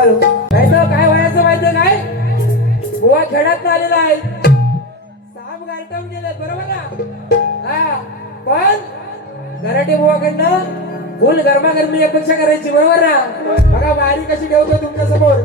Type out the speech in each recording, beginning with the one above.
Hello काय व्हायचं माहिती काय? गोवा खेड्यात आलेला आहे, साप गायटावून गेले बरोबर ना? हा पण गराटे बुवाकडनं फुल गरमागरमी अपेक्षा करायची बरोबर ना? बघा बारी कशी ठेवतो तुमच्या समोर.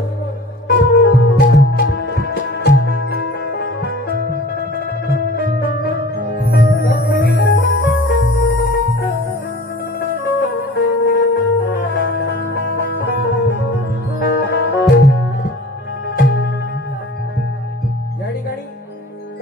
या ठिकाणी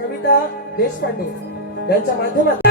कविता देशपांडे यांच्या माध्यमातून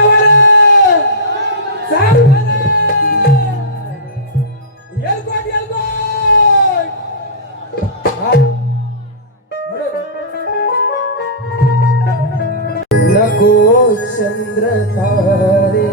नको चंद्र तारे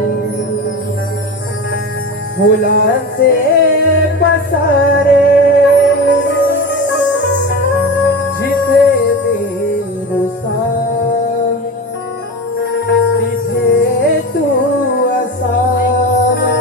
फुलांचे पसारे जिथे विरुसा तिथे तू असावा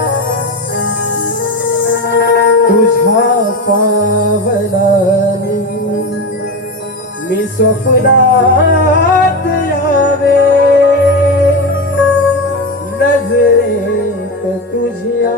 तुझ्या पावलानी मी स्वप्नात यावे नजरेत तुझ्या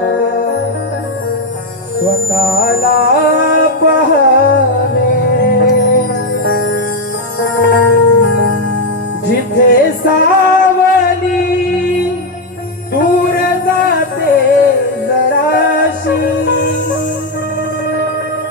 स्वतःला पहावे जिथे सावली दूर जाते जराशी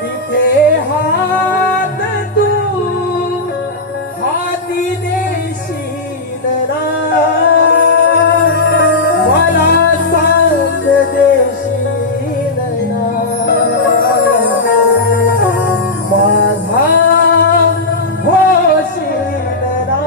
तिथे हात तू हाती देशील ना मला साथ देशील ना माझा होशील ना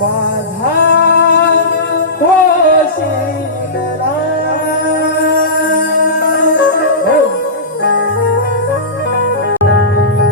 माझा होशील ना.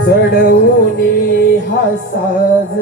चढवूनी हा साज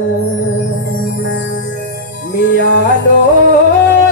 मी आलो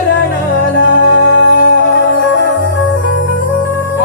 रणाला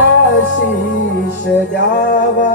आशीष द्यावा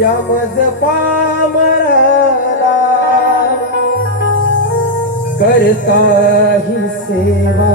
या मज पामराला करता ही सेवा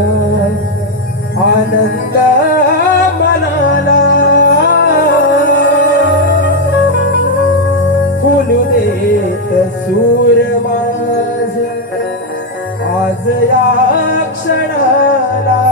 आनंद मनाला फुलू देत सूर माझ आज या क्षणाला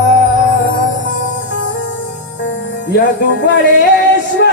या दुबळेश्वराच्या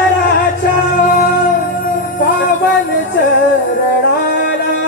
पावन चरणाला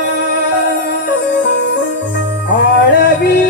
आळवी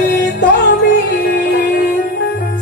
तुम्ही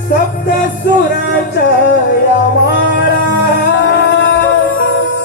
सप्त सुराच्या या माळा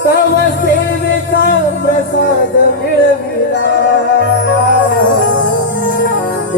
तव सेवेचा प्रसाद मिळविला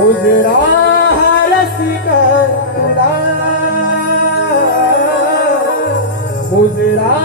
उजरा रसिका तुला उजरा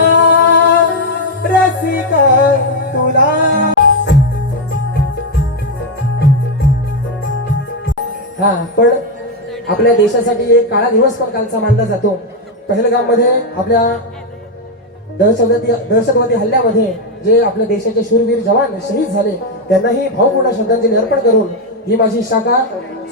रसिका तुला. हा पण आपल्या देशासाठी एक काळा दिवस पण कालचा मानला जातो. पहलगाम मध्ये आपल्या दहशतवादी हल्ल्यामध्ये जे आपल्या देशाचे शूरवीर जवान शहीद झाले त्यांनाही भावपूर्ण श्रद्धांजली अर्पण करून ही माझी शाखा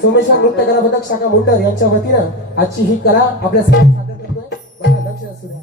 सोमेश्वर नृत्य कला पथक शाखा मोटर यांच्या वतीनं आजची ही कला आपल्या समोर सादर करतोय. मला लक्ष असू द्या.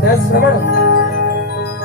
त्याचप्रमाणे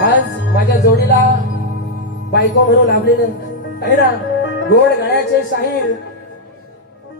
आज माझ्या जोडीला बायको म्हणून लाभलेले आहे ना गोड गळ्याचे शाहीर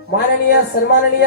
माननीय सन्माननीय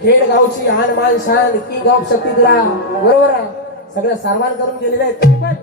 खेड गावची आन मान शान किंग ऑफ शक्ती तुला बरोबर सगळं सारवान करून गेलेले आहेत. तरी पण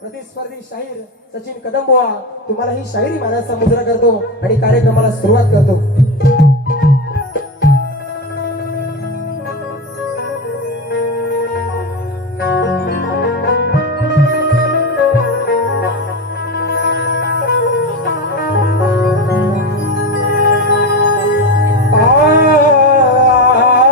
प्रतिस्पर्धी शाहीर सचिन कदमबुवा तुम्हाला ही शाहिरी मानाचा मुद्रा करतो आणि कार्यक्रमाला सुरुवात करतो.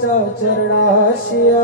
तुमच्या चरणाशिया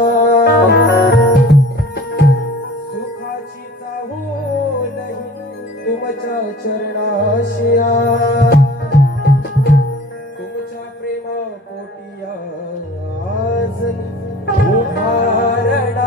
सुखाची चाहूल तुमच्या चरणाशिया तुमच्या प्रेमा पोटिया आज उभारणात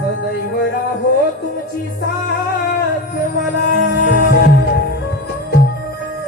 सदैव राहो तुमची साथ मला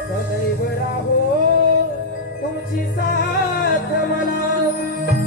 सदैव राहो तुमची साथ मला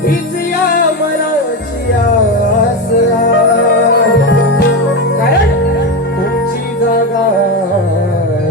हीच या मनाची आस कारण तुमची जागा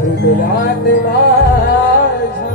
हृदयात माझ्या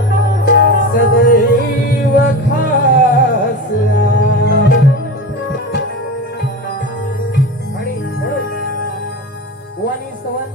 सदैव खास आणि म्हणून बुवानी स्तवन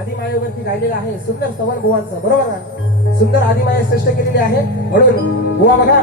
आदिमायेवरती गायलेलं आहे. सुंदर स्तवन बुवांचं, बरोबर ना? सुंदर आदिमाया श्रेष्ठ केलेली आहे. म्हणून बुवा बघा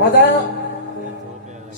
माझा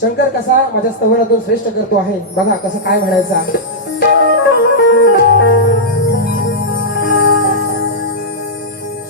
शंकर कसा माझ्या स्तवनातून श्रेष्ठ करतो आहे. बघा कसं काय म्हणायचं आहे.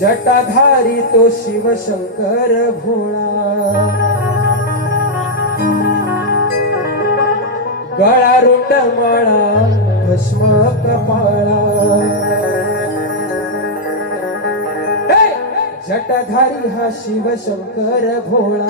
जटाधारी तो शिवशंकर भोळा गळा रुंड माळा भस्म कपाळा जटाधारी हा शिवशंकर भोळा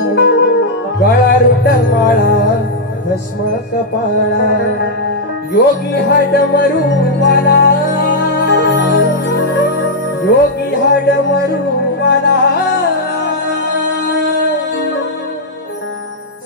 गळा रुंड माळा भस्म कपाळा योगी हा डमरूवाला योगी हा डमरूवाला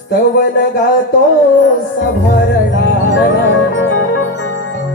स्तवन गातो सभारणारा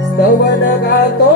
स्तवन गातो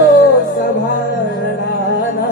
सभारणारा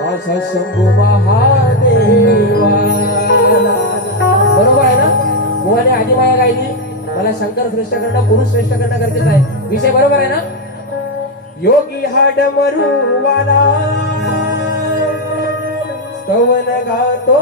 माझा शंभू महादेवाला. बरोबर आहे ना? बुवाने आदिमाया गायली, मला शंकर श्रेष्ठ करणं पुरुष श्रेष्ठ करणं गरजेचं आहे. विषय बरोबर आहे ना? योगी हा डमरूवाला स्तवन गातो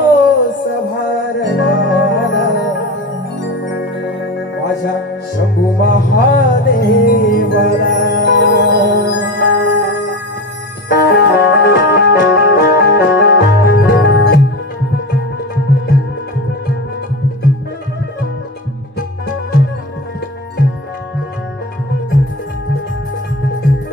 सभारणारा माझ्या शंभू महादेवाला.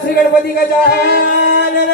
श्री गणपती गजानन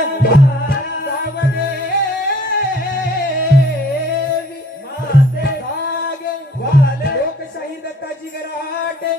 लोकशाही दत्ताजी गराटे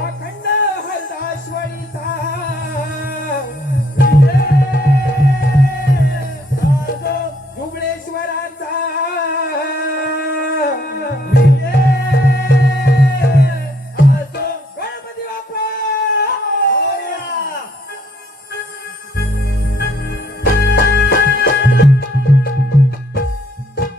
अखंड हरदाश्वरीचा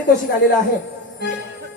पारितोषिक आलेलं आहे.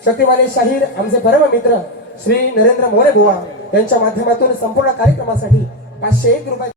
शक्तिवाले शाहीर आमचे परम मित्र श्री नरेंद्र मोरे बुवा यांच्या माध्यमातून संपूर्ण कार्यक्रमासाठी 501 रुपये.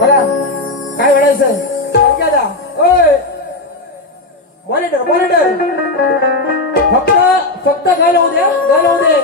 बघा काय म्हणायचं ओय मॉनिटर मॉनिटर फक्त गाणं होऊ द्या गाणं होऊ दे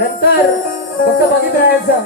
नंतर फक्त बघित राहायचं.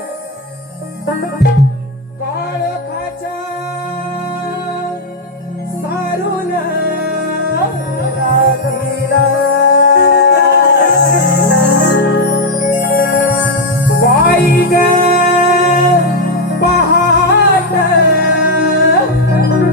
काळखाच्या सारून रात्रीला बाई ग पहाट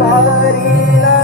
पारीला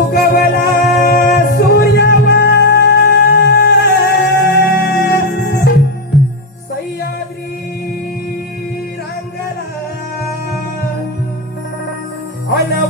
उगवला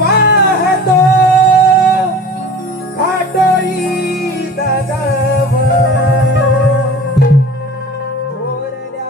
वाहतो घाटोई दादाव थोरल्या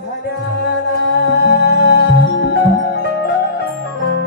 धन्याला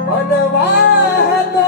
मन वाहतो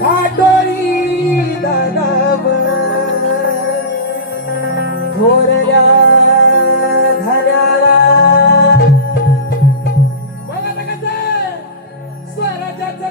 घाटोई दादाव थोरल्या धन्याला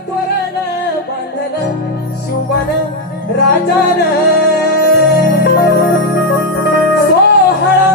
तोरण बांधलं शिवबन राजान सोहळा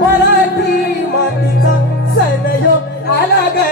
मराठी मातीचा सण ह्यो आला ग.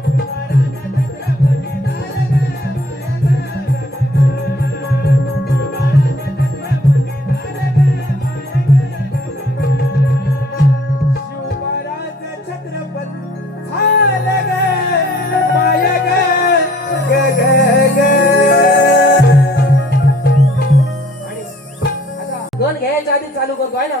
गण घ्यायच्या आधी चालू करतो आहे ना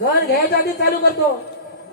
गण घ्यायच्या आधी चालू करतो.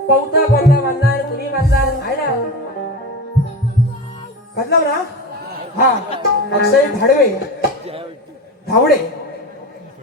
पौता कोणता बांधणार तुम्ही बांधणार आहे ना बदलाव ना. हा अक्षय धावडे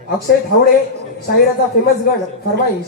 अक्षय धावडे शाहिराचा फेमस गण फरमाईश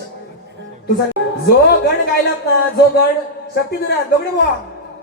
तुझा जो गण गायलात ना जो गण शक्ती दुर्यात गवडे बुवा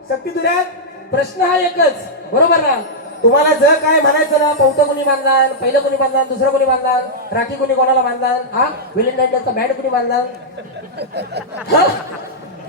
शक्ती दुर्यात प्रश्न हा एकच बरोबर ना. तुम्हाला जर काय म्हणायचं ना पौतं कोणी बांधणार पहिलं कोणी बांधणार दुसरं कोणी बांधणार राखी कोणी कोणाला बांधणार हा व्हॅलेंटाईनचा बँड कोणी बांधणार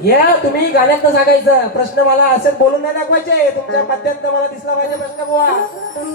या तुम्ही गाण्यात सांगायचं. प्रश्न मला असेच बोलून नाही दाखवायचे तुमच्या मध्यांत मला दिसला पाहिजे प्रश्न बुवा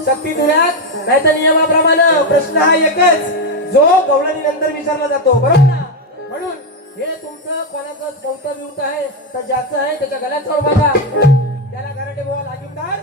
शक्ती दुर्यात नाही तर नियमाप्रमाणे प्रश्न हा एकच जो गवळणी नंतर विचारला जातो बरोबर ना. म्हणून हे तुमचं कोणाचं पौतं बिवतं आहे तर ज्याचं आहे त्याच्या गळ्यात बघा त्याला कराटे बुवा लागीमदार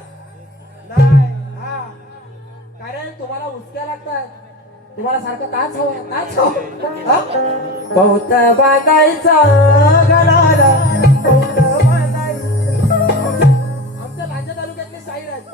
नाही. हा कारण तुम्हाला उचक्या लागतात तुम्हाला सारखं ताच हवा पौत बांधायचा गळाला पौत बांधायचा आमच्या लांजा तालुक्यातले शाहीर आहेत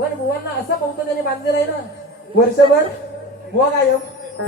पण बुवांना असं पौत त्यांनी बांधलेलं आहे ना वर्षभर बुवा गायब.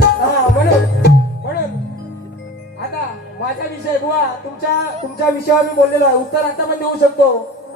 हा म्हणून आता माझा विषय बुवा तुमच्या विषयावर मी बोललेलो आहे. उत्तर आता पण देऊ शकतो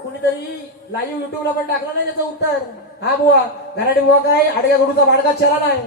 कुणीतरी लाईव्ह युट्यूबला पण टाकलं नाही त्याचं उत्तर. हा बुवा घराडे बुवा काय आडग्या गडूचा बाडगा चला नाही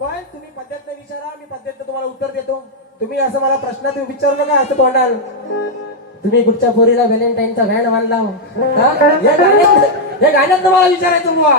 पण तुम्ही पद्धत विचारा मी पद्धत तुम्हाला उत्तर देतो. तुम्ही असं मला प्रश्नात विचारू नका असं म्हणणार तुम्ही कुठच्या पोरीला व्हॅलेंटाईनचा व्हॅन बांधला हे गाण्यात मला विचारायचं बुवा.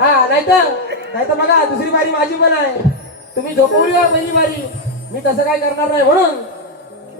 हा नाहीतर बघा दुसरी बारी माझी पण आहे तुम्ही झोपवली पहिली बारी मी तसं काय करणार नाही. म्हणून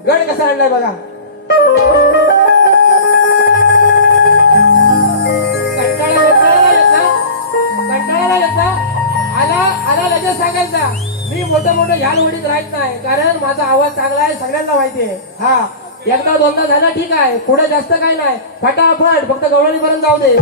गड कसा आणलाय बघा कंटाळा येता आला लगेच सांगायचा मी मोठं ह्या लोडीत राहत नाही कारण माझा आवाज चांगला आहे सगळ्यांना माहिती आहे. हा एकदा दोनदा झाला ठीक आहे, पुढे जास्त काय नाही, फटाफट फक्त गवळणी पर्यंत जाऊ दे.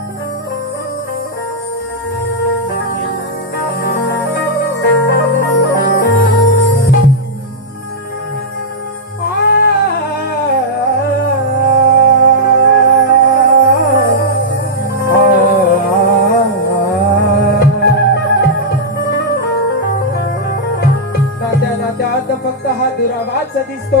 नात्यात फक्त हा दुरावाच दिसतो,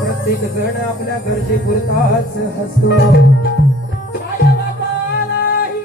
प्रत्येक जण आपल्या गरजे पुरताच हसतो. माझ्या बापालाही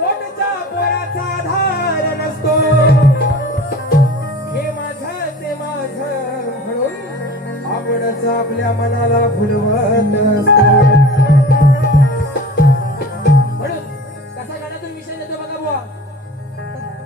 पोटच्या पोराचा आधार नसतो, हे माझं ते माझं म्हणून आपणच आपल्या मनाला भुलवत असतो. म्हणून कसा गाण्यातून विषय येतो बघा बुवा.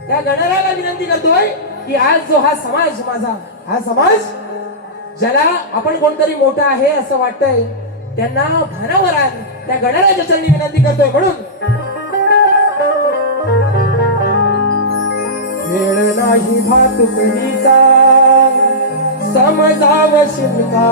त्या गणराला विनंती करतोय की आज जो हा समाज माझा, हा समाज ज्याला आपण कोणतरी मोठा आहे असं वाटतंय, त्यांना भानावर आण, त्या गणराच्या चरणी विनंती करतोय. म्हणून खेळ नाही भातुकलीचा, समजाव शिमका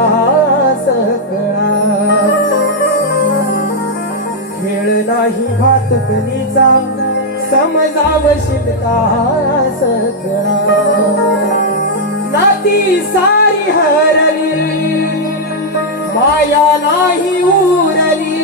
सकळा. खेळ नाही भातुकलीचा, समजाव शिमका सकळा. नाती सारी हरली, माया नाही उरली,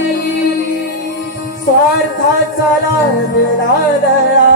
स्वार्थाचा लागला दळा.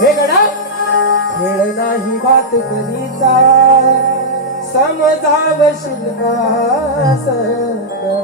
हे गडा खेळ नाही भातुकलीचा, समजाव शिमका सकळा.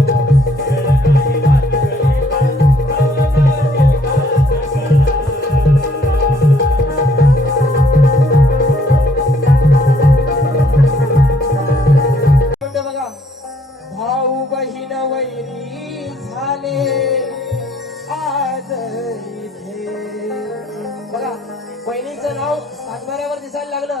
बहिणीचं नाव सातबाऱ्यावर दिसायला लागलं,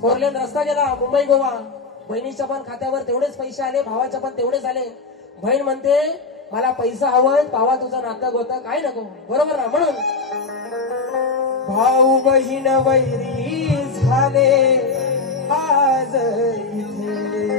फोरलेन रस्ता गेला मुंबई गोवा. बहिणीच्या पण खात्यावर तेवढेच पैसे आले, भावाच्या पण तेवढेच आले. बहीण म्हणते मला पैसा हवं, पावा तुझं नातं गोतं काय नको, बरोबर ना. म्हणून भाऊ बहीण वैरी झाले आज इथे,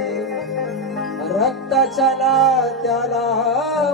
रक्ताच्या नात्याला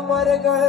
मरगळ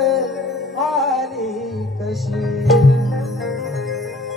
आली कशी.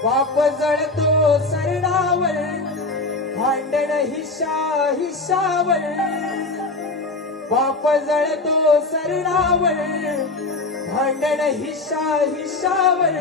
बाप जळतो सरणावर, भांडण हिस्सा हिस्सावर. बाप जळतो सरणावर, भांडण हिस्सा हिस्सावर.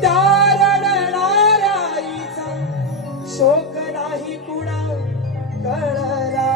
त्या रडणाऱ्या आईचा शोक नाही कुणा कळला.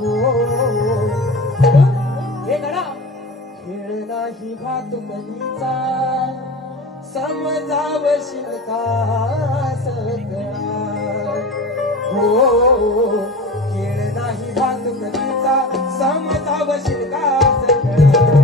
हो हे गडा खेळ नाही भातुकलीचा, समजाव शिमका सकळा. हो खेळ नाही भातुकलीचा, समजाव शिमका सकळा.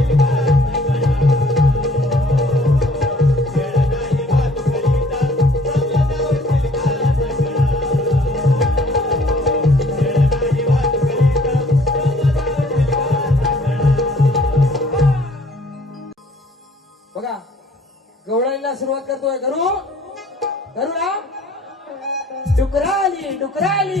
डुकराली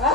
हा?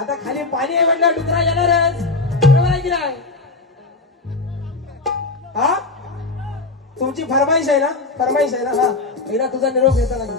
आता खाली पाणी आहे म्हटलं डुकरा येणारच, बरोबर आहे की नाही? हा तुमची फरमाईश आहे ना, फरमाईश आहे ना? हा एकदा तुझा निरोप घेता नाही,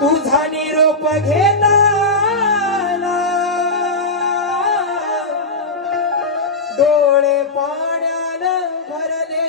तुझा निरोप घेता डोळे पाण्यानं भरले,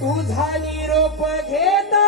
तुझा निरोप घेता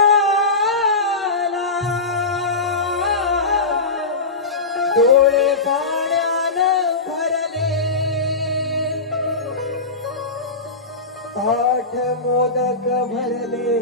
डोळे पाण्यानं भरले, ताठ मोदक भरलेले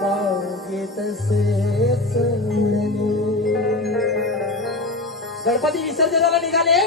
मागे तसेच उरले. गणपती विसर्जनाला निघाले,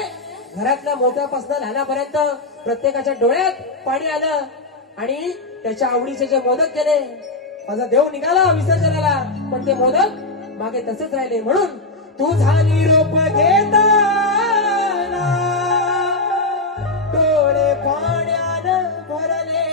घरातल्या मोठ्यापासून लहानापर्यंत प्रत्येकाच्या डोळ्यात पाणी आलं आणि त्याच्या आवडीचे जे मोदक केले. माझा देव निघाला विसर्जनाला, पण ते मोदक मागे तसेच राहिले. म्हणून तुझा निरोप घेता डोळे पाण्यानं भरले,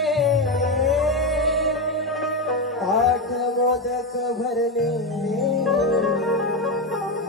ताठ मोदक भरले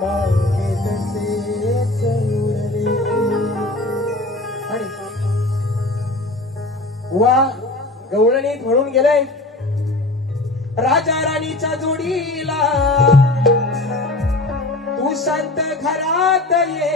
मागे तसेच उरले. आणि वा गवळणीत म्हणून गेले, राजा राणीच्या जोडीला तू शांत घरात ये,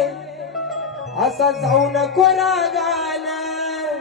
असा जाऊ नको रागानं,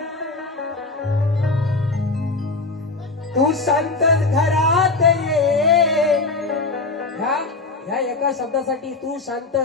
तू शांत घरात ये. ह्या एका शब्दासाठी तू शांत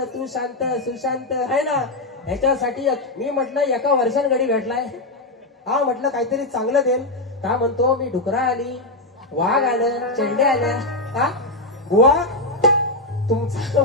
सुशांत आहे ना, ह्याच्यासाठी मी म्हटलं एका वर्षांगडी भेटलाय. हा म्हटलं काहीतरी चांगलं देईल का, म्हणतो मी डुकरा आली, वाघ आलं, चेंडे आलं. हा बुवा तुमचा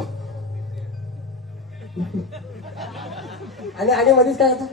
आणि मध्येच काय होतं,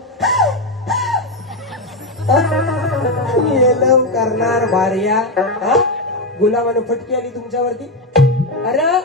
करणार भार्या. गुलाबानं फटकी आली तुमच्यावरती. अरे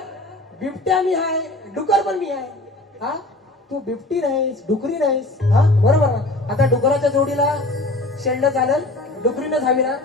बिबट्या मी आहे, डुकर पण मी आहे. हा तू बिबटी नाहीस, डुकरी नाहीस. हा बरोबर ना. आता डुकराच्या जोडीला शेंड चालेल, डुकरीनं झाली ना,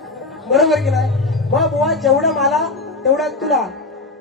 बरोबर की नाही? मग बुवा जेवढं मला तेवढं तुला.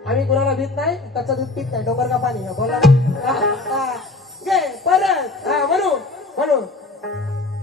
आम्ही कुणाला भीत नाही, त्याचं दूध पित नाही, डोकर का पाणी. बोला घे परत. हा म्हणून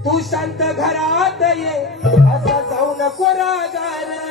तू शांत घरात ये, असा जाऊ नको रागानं,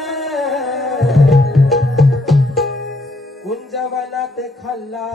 कुंजवनात खाल्ला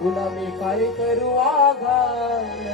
तुला मी काय करू आगानं.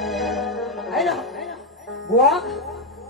आहे ना बुवा,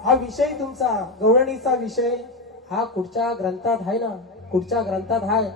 हा विषय तुमचा गवळणीचा विषय हा कुठच्या ग्रंथात आहे ना, कुठच्या ग्रंथात आहे.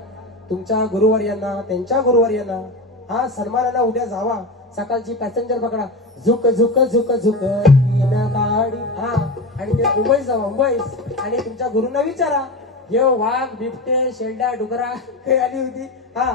तुमच्या गुरुवर्यांना, त्यांच्या गुरुवर्यांना हा सन्मानाला उद्या जावा, सकाळची पॅसेंजर पकडा, झुक झुक झुक झुक गाडी. हा आणि ते मुंबईत जावा, मुंबईत. आणि तुमच्या गुरुंना विचारा, हे वाघ बिबटे शेंडा डुकरा काही आली होती. हा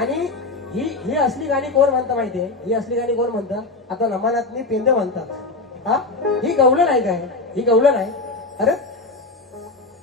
आणि ही असली गाणी कोण म्हणतं माहितीये? ही असली गाणी कोण म्हणतं? आता नमानातली पेंदे म्हणतात. हा ही गवलं नाही काय? ही गवलं नाही. अरे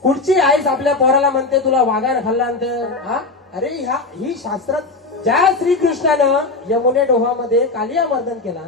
कुठची आईस आपल्या पोराला म्हणते तुला वाघानं खाल्ल्यानंतर? हा अरे ही शास्त्रात ज्या श्रीकृष्णानं यमुने डोहामध्ये कालिया मर्दन केला,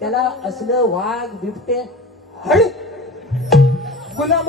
त्याला असलं वाघ बिबटे हळ गुलाम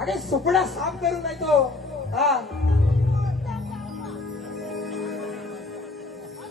अरे सुपडा साफ करू नाही तो. हा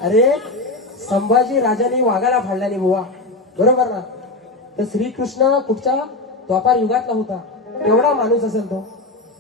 अरे संभाजी राजाने वाघाला फाडला नाही बुवा, बरोबर ना? तर श्रीकृष्ण कुठच्या द्वापार युगातला होता, तेवढा माणूस असेल तो,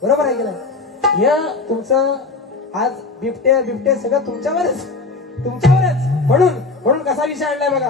बरोबर आहे की नाही? हे तुमचं आज बिबटे सगळं तुमच्यावरच. म्हणून कसा विषय आणलाय बघा.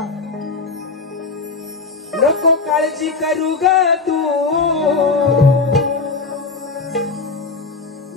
नको काळजी करू ग तू,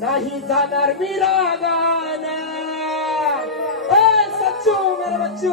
नाही जाणार मी रागानं. सच्चू मेरा बच्चू.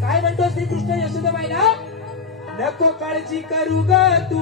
काय म्हणतो श्रीकृष्ण यशोदाबाईला? नको काळजी करू ग तू,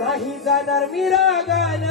नाही जाणार मी रागानं.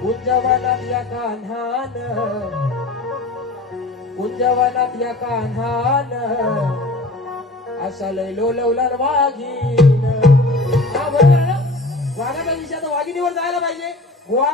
कुंजवनात या कान्हानं असा लय लोलवला वाघीन. हा बरोबर ना? वाघाचा विषय आता वाघिणीवर जायला पाहिजे. बुवा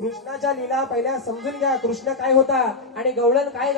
कृष्णाच्या लीला पहिल्या समजून घ्या. कृष्ण काय होता आणि गवळण काय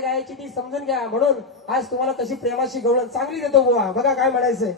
गायची ती समजून घ्या. म्हणून आज तुम्हाला तशी प्रेमाची गवळण चांगली देतो बुवा. बघा काय म्हणायचंय.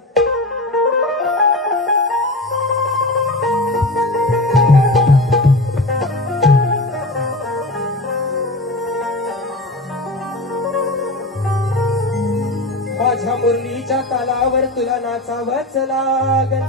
माझ्या मुरलीच्या तालावर तुला नाचावंच लागल.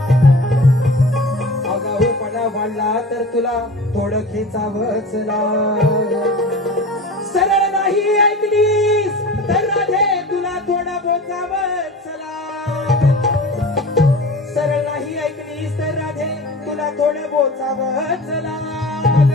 आगाऊपणा वाढला तर तुला थोडं खेचावंच लागल. सरळ नाही ऐकलीस तर राधे तुला थोडं बोचावंच लागल. सरळ नाही ऐकलीस तर राधे तुला थोडं बोचावंच लागल.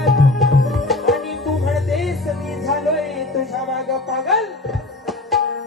आणि तू म्हणतेस मी झालोय तुझ्या माग पागल.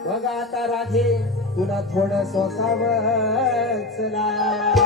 बघा आता राधे तुला थोडं सोसावंच लागल.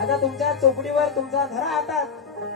आता तुमच्या चोपडीवर तुमचा धरा हातात.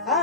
हा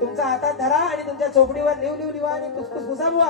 तुमचा हातात धरा आणि तुमच्या चोपडीवर लिवा आणि पुसपुसा बुवा.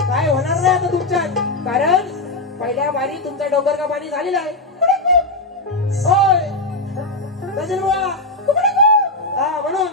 काय होणार नाही आता तुमच्यात. कारण पहिल्या बारी तुमचा डोंगर का पाणी झालेला आहे. होय गजल बुवा. हा म्हणून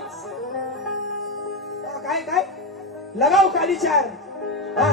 काय लगाव खाली चार. हा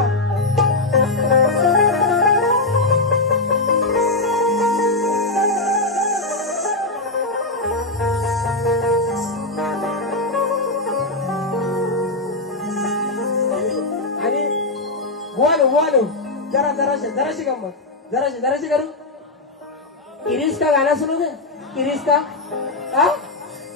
बोलो जराशी गंमत जराशी करू. किरीस का गाना सुनू दे. किरीस का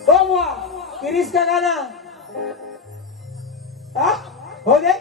हो बुवा. किरीस का गाना हो दे.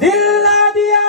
दिल ना दिया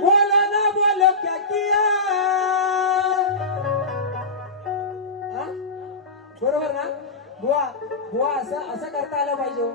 बोला ना बोलो क्या किया. बरोबर ना बुवा. असं करता आलं पाहिजे.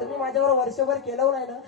तुम्ही माझ्याबरोबर वर्षभर केलं नाही ना.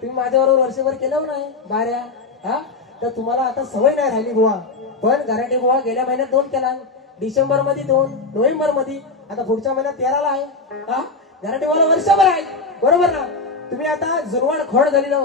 तुम्ही माझ्याबरोबर वर्षभर केलं नाही बाऱ्या. हा तर तुम्हाला आता सवय नाही राहिली बुवा. पण गराटे बुवा गेल्या महिन्यात 2 केला. डिसेंबर मध्ये 2, नोव्हेंबर मध्ये, आता पुढच्या महिन्यात 13ला आहे. हा गराटे बुवाला वर्षभर आहे. बरोबर ना. तुम्ही आता जुनवाड खोड झालेलो.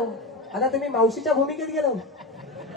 आता तुम्ही मावशीच्या भूमिकेत गेलो.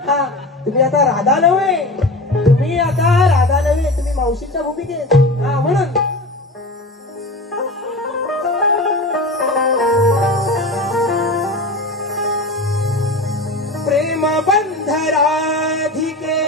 हा तुम्ही आता राधा नव्हे. तुम्ही मावशीच्या भूमिकेत. हा म्हणून प्रेम बंध राधिके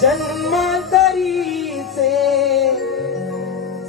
जन्मांतरीचे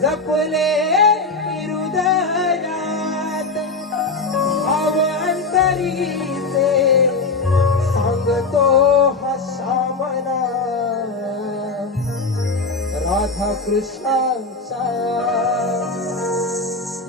जपले हृदयात भाव अंतरीचे सांगतो हा श्यामना राधा कृष्णाचा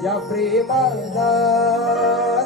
या प्रेमाला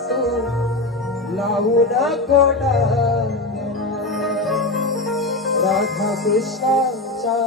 तू लावू नको डाग. राधा कृष्णाच्या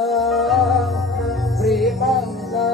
प्रेमाला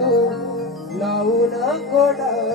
तू लावू नको डाग.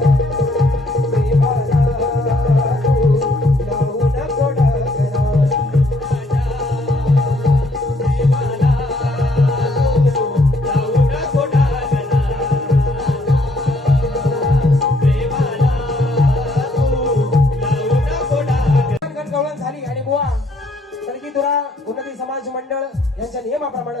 उन्नती समाज मंडळ यांच्या नियमाप्रमाणे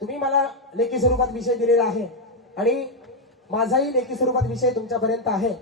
तुम्ही मला लेखी स्वरूपात विषय दिलेला आहे आणि माझाही लेखी स्वरूपात विषय तुमच्यापर्यंत आहे.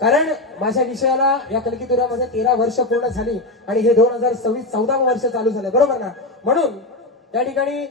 कारण माझ्या विषयाला या कलकीतुऱ्यामध्ये 13 वर्ष पूर्ण झाली आणि हे 2026 14 वर्ष चालू झाले. बरोबर ना. म्हणून या ठिकाणी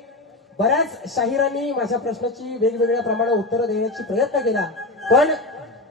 बऱ्याच शाहिरांनी माझ्या प्रश्नाची वेगवेगळ्या प्रमाणे उत्तरं देण्याची प्रयत्न केला. पण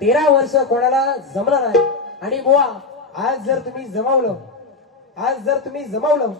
13 वर्ष कोणाला जमलं नाही. आणि बुवा आज जर तुम्ही जमावलं आज जर तुम्ही जमवलं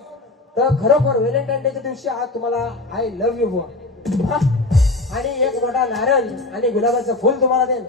तर खरोखर व्हॅलेंटाईन डेच्या दिवशी आज तुम्हाला आय लव्ह यू बुवा आणि एक मोठा नारळ आणि गुलाबाचं फुल तुम्हाला देईन.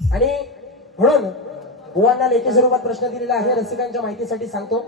आणि म्हणून बुवांना लेखी स्वरूपात प्रश्न दिलेला आहे, रसिकांच्या माहितीसाठी सांगतो.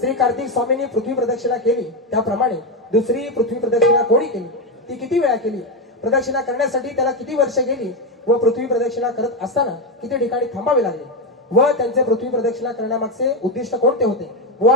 श्री कार्तिक स्वामींनी पृथ्वी प्रदक्षिणा केली त्याप्रमाणे दुसरी पृथ्वी प्रदक्षिणा कोणी केली, ती किती वेळा केली, प्रदक्षिणा करण्यासाठी त्याला किती वर्ष गेली व पृथ्वी प्रदक्षिणा करत असताना किती ठिकाणी थांबावे लागले व त्यांचे पृथ्वी प्रदक्षिणा करण्यामागचे उद्दिष्ट कोणते होते. व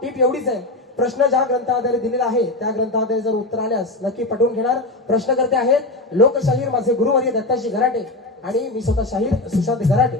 टीप एवढीच आहे, प्रश्न ज्या ग्रंथाद्वारे दिलेला आहे त्या ग्रंथाद्वारे जर उत्तर आल्यास नक्की पटवून घेणार. प्रश्नकर्ते आहेत लोकशाहीर माझे गुरुवर्य दत्ताजी गराटे आणि मी स्वतः शाहीर सुशांत गराटे.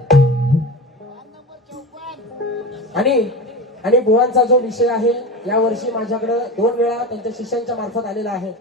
आणि बुवांचा जो विषय आहे यावर्षी माझ्याकडे 2 वेळा त्यांच्या शिष्यांच्या मार्फत आलेला आहे.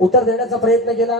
उत्तर देण्याचा प्रयत्न केला,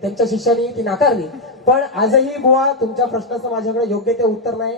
त्यांच्या शिष्यांनी ती नाकारली. पण आजही बुवा तुमच्या प्रश्नाचं माझ्याकडे योग्य ते उत्तर नाही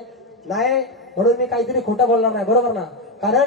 म्हणून मी काहीतरी खोटं बोलणार नाही, बरोबर ना. कारण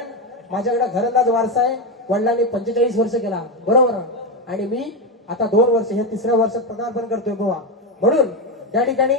माझ्याकडे घरंदाज वारसा आहे, वडिलांनी 45 वर्ष केला, बरोबर ना. आणि मी आता 2 वर्ष हे 3ऱ्या वर्षात पदार्पण करतोय बुवा. म्हणून त्या ठिकाणी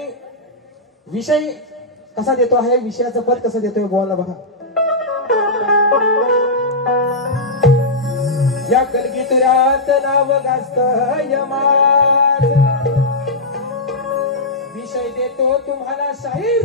विषय कसा देतो आहे, विषयाचं पद कसं देतोय बुवाला बघा. या कलगीतुऱ्यात नाव गाजत यमाज, विषय देतो तुम्हाला शाहीर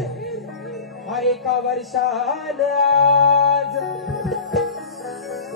हर एका वर्षान आज.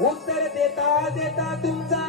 उत्तर देता देता तुमचा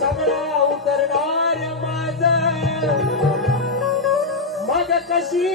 सगळा उतरणार माझ, मग कशी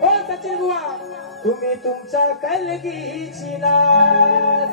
हो सचिन बुवा तुम्ही तुमच्या कलगीची लाज.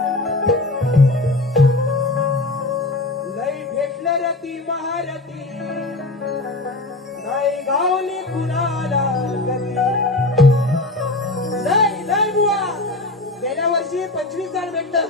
लई भेटलं रती महारती नाही गावली कुणाला गती. लय बुवा गेल्या वर्षी 25 जण भेटलं,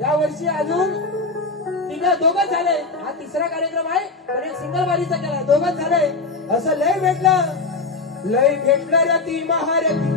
या वर्षी अजून दोघंच झाले. हा 3रा कार्यक्रम आहे पण एक सिंगल वारीचा केला, दोघंच झाले. असं लय भेटलं रती महारती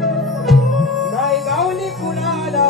नाही गावली कुणाला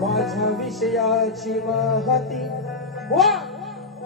माझ्या विषयाची महती. वा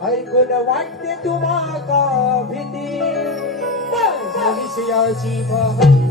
ऐकून वाटते तुम्हाला भीती, माझ्या विषयाची महती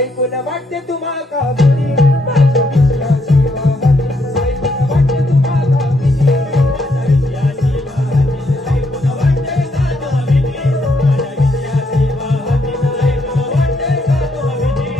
ऐकून वाटते तुम्हाला भीती. माझ्या विषयाची महती ऐकून वाटते तुम्हाला भीती. माझ्या विषयाची महती ऐकून वाटते का भीती. माझ्या विषयाची महती ऐकून वाटते का भीती.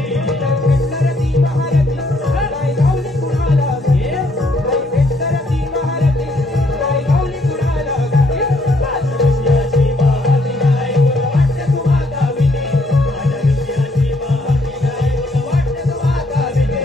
भेटणार ती महारती नाही गावली कुणाला भीती. नाही भेटणार ती महारती नाही गावली कुणाला भीती. माझ्या विषयाची महती ऐकून वाटते तुम्हाला भीती. माझ्या विषयाची महती ऐकून वाटते तुम्हाला भीती.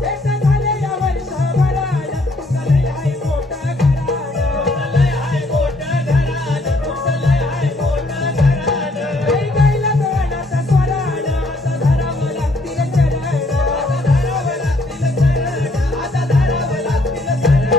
भेट झाले या वर्षभरात तुमचं लय आहे मोठं घराणं. लय आहे मोठं घराणं, तुमचं लय आहे मोठं घराणं. लय गायला गवळणाचा स्वराणं, आता धरावं लागतील चरण. आता धरावं लागतील चरण, आता धरावं लागतील चरण.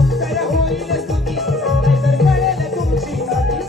उत्तर होईल स्तुती नाहीतर कळेल तुमची मती.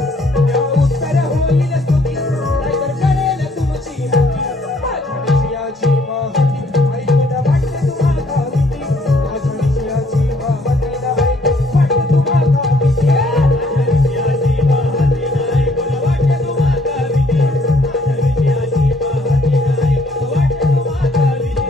उत्तर होईल स्तुती नाहीतर कळेल तुमची मती. माझ्या विषयाची महती ऐकून वाटते तुम्हाला भीती. माझ्या विषयाची महती ऐकून वाटते तुम्हाला भीती. माझ्या विषयाची महती ऐकून वाटते तुम्हाला भीती. माझ्या विषयाची महती ऐकून वाटते तुम्हाला भीती.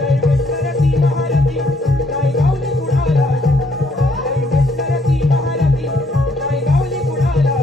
लय भेटणार ती महारती नाही गावली कुणाला. लय भेटणार ती महारती नाही गावली कुणाला.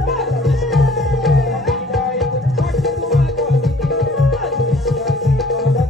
माझ्या विषयाची महती ऐकून वाटते तुम्हाला भीती. माझ्या विषयाची महती ऐकून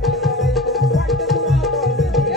वाटते तुम्हाला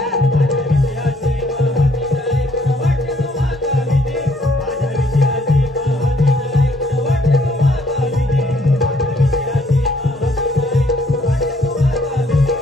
भीती. माझ्या विषयाची महती ऐकून वाटते तुम्हाला भीती. माझ्या विषयाची महती ऐकून वाटते तुम्हाला भीती. माझ्या विषयाची महती ऐकून वाटते तुम्हाला भीती.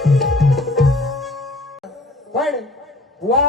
पण बुवा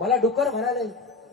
मला डुक्कर म्हणाले,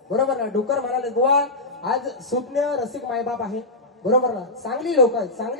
बरोबर ना. डुक्कर म्हणाले बुवा आज सुज्ञ रसिक मायबाप आहे, बरोबर ना. चांगली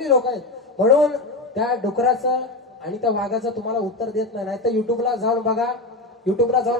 लोक आहेत म्हणून त्या डुकराचं आणि त्या वाघाचं तुम्हाला उत्तर देत नाही. तर युट्यूबला जाऊन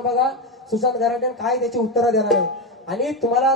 बघा सुशांत गराटे काय त्याची उत्तरं देणार आहे. आणि तुम्हाला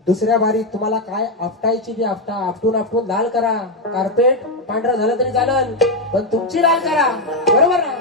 दुसऱ्या बारीत तुम्हाला काय आपटायची ती आपटून लाल करा. कार्पेट पांढरं झालं तरी चालेल पण तुमची लाल करा, बरोबर ना.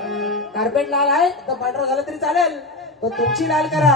कार्पेट लाल आहे तर पांढरं झालं तरी चालेल पण तुमची लाल करा.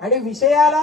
आणि विषयाला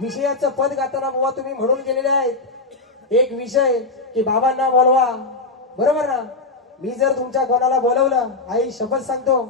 विषयाचं पद गाताना बुवा तुम्ही म्हणून गेलेले आहेत एक विषय की बाबांना बोलवा, बरोबर ना? मी जर तुमच्या कोणाला बोलवलं, आई शपथ सांगतो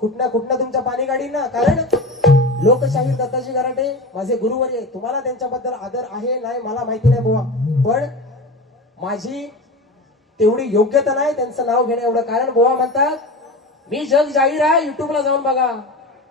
कुठनं तुमच्या पाणी काढीन ना. कारण लोकशाही दत्ताजी गराटे माझे गुरुवर्य, तुम्हाला त्यांच्याबद्दल आदर आहे नाही मला माहिती नाही बुवा, पण माझी तेवढी योग्यता नाही त्यांचं नाव घेणं एवढं. कारण बुवा म्हणतात मी जग जाहीर आहे, युट्यूबला जाऊन बघा.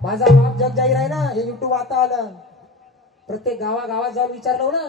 माझा बाप जग जाहीर आहे ना, हे युट्यूब आता आलं. प्रत्येक गावागावात जाऊन विचारलं ना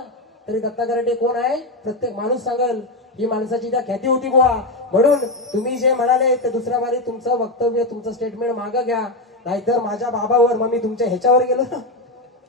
तरी दत्ता गराटे कोण आहे प्रत्येक माणूस सांगल. ही माणसाची त्या ख्याती होती बुवा. म्हणून तुम्ही जे म्हणाले ते दुसऱ्या बारी तुमचं वक्तव्य तुमचं स्टेटमेंट मागं घ्या, नाहीतर माझ्या बाबावर मग मी तुमच्या ह्याच्यावर गेलो ना.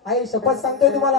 आई शपथ सांगतोय तुम्हाला,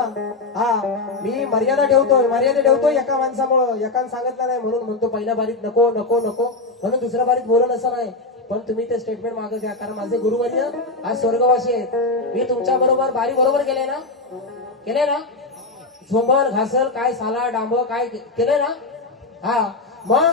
हा मी मर्यादा ठेवतोय एका माणसामुळं. एकानं सांगितलं नाही म्हणून म्हणतो पहिल्या बारीत नको नको नको म्हणून दुसऱ्या बारीत बोलून असं नाही. पण तुम्ही ते स्टेटमेंट मागं घ्या, कारण माझे गुरुवर्य आज स्वर्गवासी आहेत. मी तुमच्या बरोबर बारी बरोबर केले ना झोंबर घासल काय साला डांब काय केलंय ना. हा मग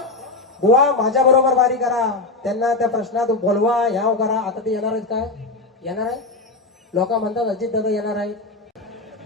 बुवा माझ्या बरोबर बारी करा, त्यांना त्या प्रश्नात बोलवा, ह्याव करा. आता ते येणार आहेत काय? येणार आहे? लोक म्हणतात अजित दादा येणार आहे,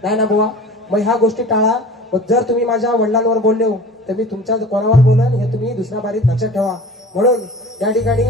नाही ना बुवा. मग ह्या गोष्टी टाळा. मग जर तुम्ही माझ्या वडिलांवर बोलले हो तर मी तुमच्या कोणावर बोलन हे तुम्ही दुसऱ्या बारीत लक्षात ठेवा. म्हणून या ठिकाणी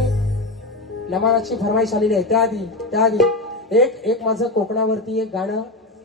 नमानाची फरमाईश आलेली आहे. त्याआधी एक माझं कोकणावरती एक गाणं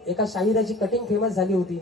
एका शाहिराची कटिंग फेमस झाली होती,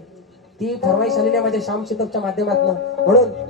ती फरमाईश आलेली आहे माझ्या श्याम चितपच्या माध्यमातून. म्हणून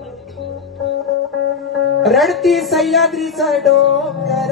रडती सह्याद्रीचा डोंगर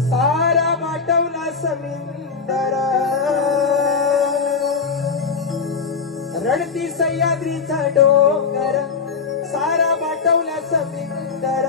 सारा वाटवला समिंदर, रडती सह्याद्रीचा डोंगर सारा वाटवला समिंदर,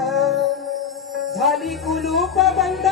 झाली कुलूप बंद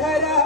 घरा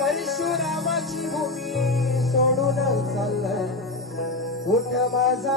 परशुरामाची भूमी सोडून चालला उठ माझा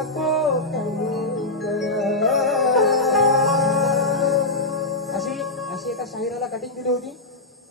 अशी एका शाहिराला कटिंग दिली होती.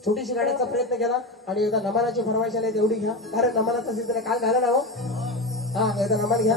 छोटीशी गाण्याचा प्रयत्न केला आणि एकदा नमानाची फरमाईश आली तेवढी घ्या, कारण नमानाचा सीझन काल झाला ना हो. हा एकदा नमान घ्या.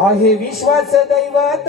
आहे विश्वाच दैवत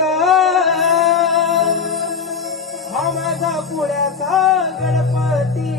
हा माझा पुण्याचा गणपती,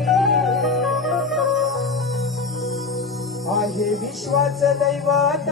आहे विश्वाच दैवत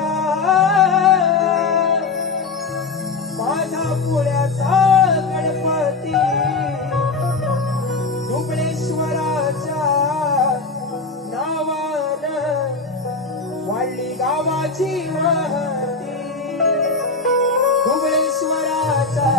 माझा पुण्याचा गणपती, डुबळेश्वराच्या नावानं वाढली गावाची महती, डुबळेश्वराच्या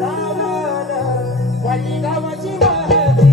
नावानं वाढली गावाची महती.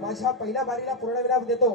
माझ्या पहिल्या बारीला पूर्णविराम देतो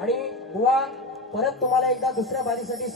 आणि बुवा परत तुम्हाला एकदा दुसऱ्या बारीसाठी